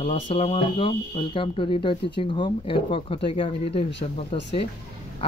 Hello, আসসালামু আলাইকুম। Welcome to Hriday teaching home এর পক্ষ থেকে আমি হৃদয় হোসেন বলতেছি।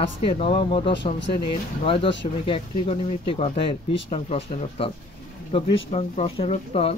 আজকে নবম ও দশম শ্রেণীর 9.1 ত্রিকোণমিতিক অধ্যায়ের 20 নং প্রশ্নের উত্তর। তো 20 নং প্রশ্নের উত্তর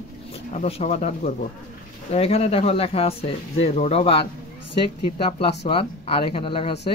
আমরা সমাধান করব। তো এখানে দেখো লেখা আছে যে root over sec theta plus 1, আর এখানে লেখা আছে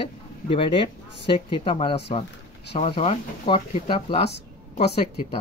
ডিভাইডেড সেক থিটা মাইনাস 1 সমান সমান কট থিটা প্লাস কসেক থিটা।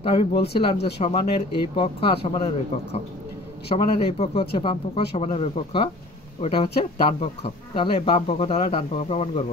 তো আমি বলছিলাম যে সমানের এই পক্ষ আর সমানের ওই পক্ষ, সমানের এই পক্ষ হচ্ছে বাম পক্ষ, সমানের ওই পক্ষ ওটা হচ্ছে ডান পক্ষ। তাহলে বাম পক্ষ দ্বারা ডান পক্ষ প্রমাণ করব।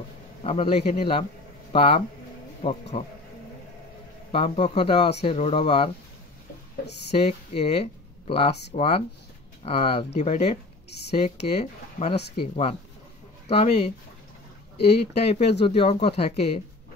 আমরা লিখে নিলাম বাম পক্ষ। বাম পক্ষ দেওয়া আছে রোড ওভার সেক এ প্লাস 1 আর ডিভাইডেড সেক এ মাইনাস কি 1। তো আমি এই টাইপের যদি অঙ্ক থাকে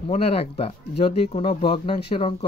মনে রাখবা, যদি কোনো ভগ্নাংশের অঙ্ক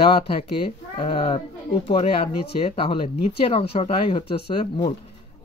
দেওয়া থাকে উপরে আর নিচে, তাহলে নিচের অংশটাই হচ্ছে মূল।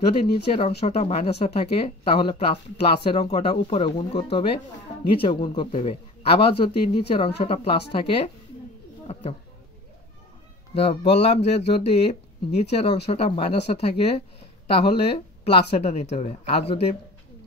যদি নিচের অংশটা মাইনাসে থাকে তাহলে প্লাসের অঙ্কটা উপরে গুণ করতে হবে, নিচেও গুণ করতে হবে। আবার যদি নিচের অংশটা প্লাস থাকে, বললাম যে যদি নিচের অংশটা মাইনাসে থাকে তাহলে প্লাসেরটা নিতে হবে, আর যদি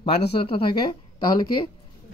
মাইনাসেরটা থাকে তাহলে কি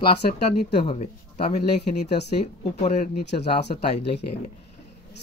প্লাসেরটা নিতে হবে। তা আমি লিখে নিতেছি, উপরের নিচে যা আছে তাই লিখে আগে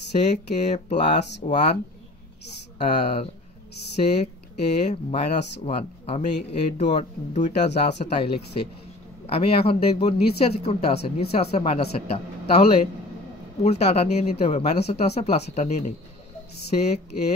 সেক এ প্লাস 1 আর সেক এ মাইনাস 1। আমি এই দুইটা যা আছে তাই লিখছি। আমি এখন দেখব নিচে কোনটা আছে। নিচে আছে মাইনাসেরটা, তাহলে উল্টাটা নিয়ে নিতে হবে। মাইনাসেরটা আছে, প্লাসেরটা নিয়ে নেই। সেক এ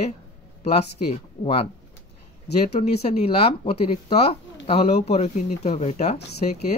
প্লাস কি 1, যেহেতু নিচে নিলাম অতিরিক্ত, তাহলে উপরে কি নিতে হবে, এটা সেক এ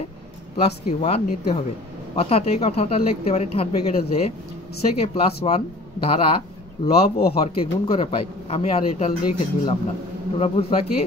প্লাস কি 1 নিতে হবে। অর্থাৎ এই কথাটা লিখতে পারি থার্ড ব্র্যাকেটে যে সেক এ প্লাস 1 ধারা লব ও হরকে গুণ করে পাই। আমি আর এটা লিখে দিলাম না, তোমরা বুঝবা কি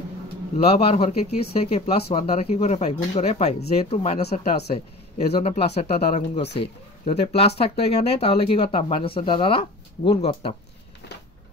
লব আর হরকে কি সেক এ প্লাস 1 দ্বারা কি করে পাই, গুণ করে পাই। যেহেতু মাইনাসেরটা আছে এই জন্য প্লাসেরটা দ্বারা গুণ করছি। যদি প্লাস থাকতো এখানে তাহলে কি করতাম, মাইনাসেরটা দ্বারা গুণ করতাম।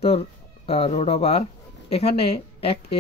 তো রোড ওভার এখানে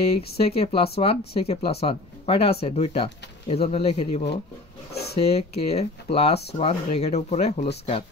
এই সেক এ প্লাস 1 সেক এ প্লাস 1 কয়টা আছে, দুইটা। এই জন্য লিখে দিব সেক এ প্লাস 1 ব্র্যাকেটের উপরে হোল স্কয়ার।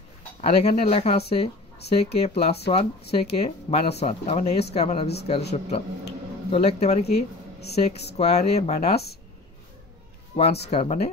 আর এখানে লেখা আছে সেক এ প্লাস 1 সেক এ মাইনাস 1, তার মানে এ স্কয়ার মাইনাস বি স্কয়ারের সূত্র। তো লিখতে পারি কি সেক স্কয়ার এ মাইনাস 1 স্কয়ার মানে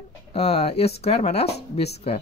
এ স্কয়ার মাইনাস বি স্কয়ার।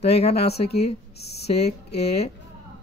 তো এখানে আছে কি সেক এ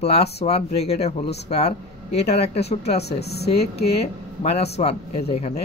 প্লাস 1 ব্র্যাকেটের হোল স্কয়ার। এটার একটা সূত্র আছে সেক এ মাইনাস 1, এই যে এখানে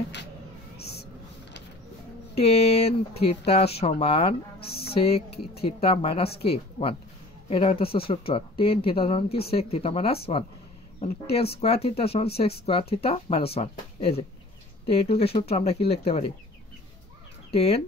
টেন থিটা সমান সেক থিটা মাইনাস কি 1। এটা হচ্ছে সূত্র টেন থিটা সমান কি সেক থিটা মাইনাস 1, মানে টেন স্কোয়ার থিটা সমান সেক স্কোয়ার থিটা মাইনাস 1। এই যে তো এইটুকের সূত্র আমরা কি লিখতে পারি, টেন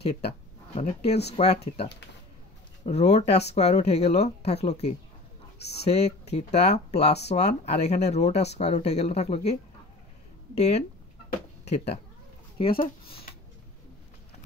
থিটা মানে টেন স্কোয়ার থিটা, রোট স্কোয়ার উঠে গেল, থাকলো কি সেক থিটা প্লাস 1, আর এখানে রোট স্কোয়ার উঠে গেল, থাকলো কি টেন থিটা। ঠিক আছে,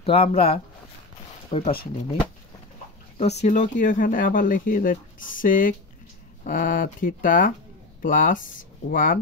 তো আমরা ওই পাশে নিয়ে নিই। তো ছিল কি এখানে আবার লিখি যে সেক থিটা প্লাস 1,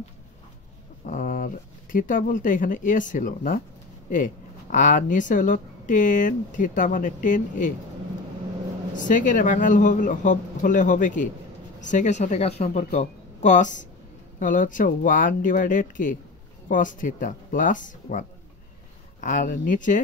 আর থিটা বলতে এখানে এ ছিল না, এ, আর নিচে হলো টেন থিটা মানে টেন এ। সেকের বাঙাল হলে হবে কি, সেকের সাথে কার সম্পর্ক কস, তাহলে হচ্ছে 1 ডিভাইডেড কি কস থিটা প্লাস 1। আর নিচে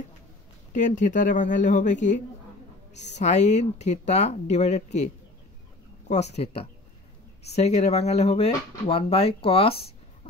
টেন থিটারে বাঙালি হবে কি সাইন থিটা ডিভাইডেড কি কস থিটা। সেকের বাঙালি হবে 1 বাই কস,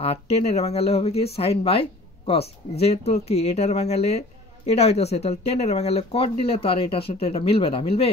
আর টেনের বাঙালি হবে কি সাইন বাই কস। যেহেতু কি এটার বাঙালি এটা হইতেছে, তাহলে টেনের বাঙালি কট দিলে তো আর এটার সাথে এটা মিলবে না, মিলবে।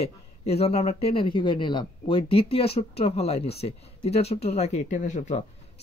এই জন্য আমরা টেনের কি করে নিলাম, ওই দ্বিতীয় সূত্র ফলাই নিচ্ছে। দ্বিতীয় সূত্রটা কি টেনের সূত্র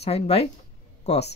সাইন বাই কস।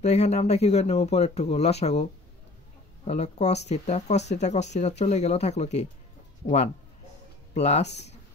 তো এখানে আমরা কি করে নেব, উপরের টুকু লসাগু, তাহলে cos theta cos theta cos theta চলে গেল, থাকলো কি 1 প্লাস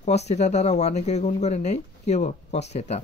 কস থিটা দ্বারা 1কে গুণ করে নেই কি হবো কস থিটা,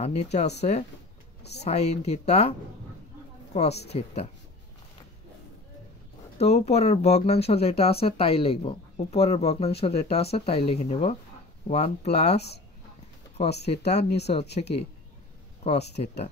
আর নিচে আছে সাইন থিটা কস থিটা। তো উপরের ভগ্নাংশ যেটা আছে তাই লিখব, উপরের ভগ্নাংশ যেটা আছে তাই লিখে নেব 1 প্লাস কস থিটা, নিচে হচ্ছে কি কস থিটা।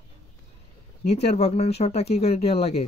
নিচের ভগ্নাংশটা কি করে দেওয়া লাগে,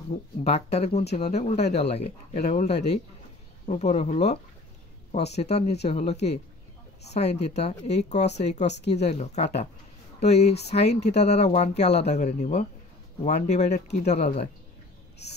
ভাগটারে গুণ চিহ্ন দিয়ে উল্টাই দেওয়া লাগে, এটা উল্টাই দিই। উপরে হলো কস থিটা, নিচে হলো কি সাইন থিটা। এই কস কি যাইলো কাটা, তো এই সাইন থিটা দ্বারা 1কে আলাদা করে নিব, 1 ডিভাইডেড কি ধরা যায়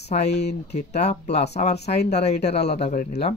sin থিটা প্লাস আবার sin দ্বারা এটার আলাদা করে নিলাম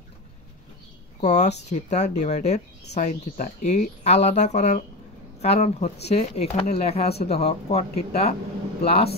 cos theta divided sin theta. এই আলাদা করার কারণ হচ্ছে এখানে লেখা আছে দেখো cot থিটা প্লাস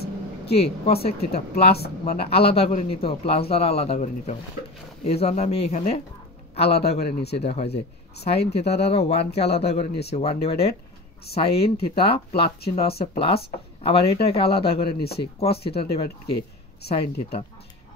কে cosec থিটা প্লাস মানে আলাদা করে নিতে হবে, প্লাস দ্বারা আলাদা করে নিতে হবে। এই জন্য আমি এখানে আলাদা করে নিয়েছি। দেখো যে sin থিটা দ্বারা 1 কে আলাদা করে নিয়েছি 1 ডিভাইডেড sin থিটা প্লাস চিহ্ন আছে প্লাস, আবার এটাকে আলাদা করে নিয়েছি cos থিটা ডিভাইডেড কে sin থিটা।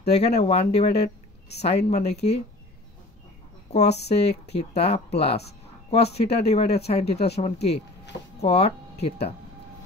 তো এখানে 1 ডিভাইডেড sin মানে কি cosec theta plus cos theta divided sin theta সমান কি cot থিটা।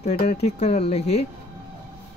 তো এটা ঠিক করে লিখি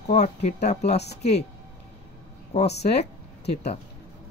cot থিটা প্লাস কি cosec থিটা।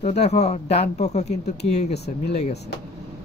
তো দেখো ডান পক্ষ কিন্তু কি হয়ে গেছে মিলে গেছে।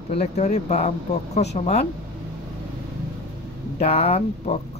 তো লিখতে পারি বাম পক্ষ সমান ডান পক্ষ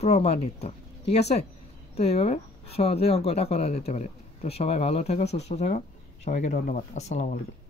প্রমাণিত। ঠিক আছে, তো এইভাবে সহজে অঙ্কটা করা যেতে পারে। তো সবাই ভালো থাকো, সুস্থ থাকো, সবাইকে ধন্যবাদ। আসসালামু আলাইকুম।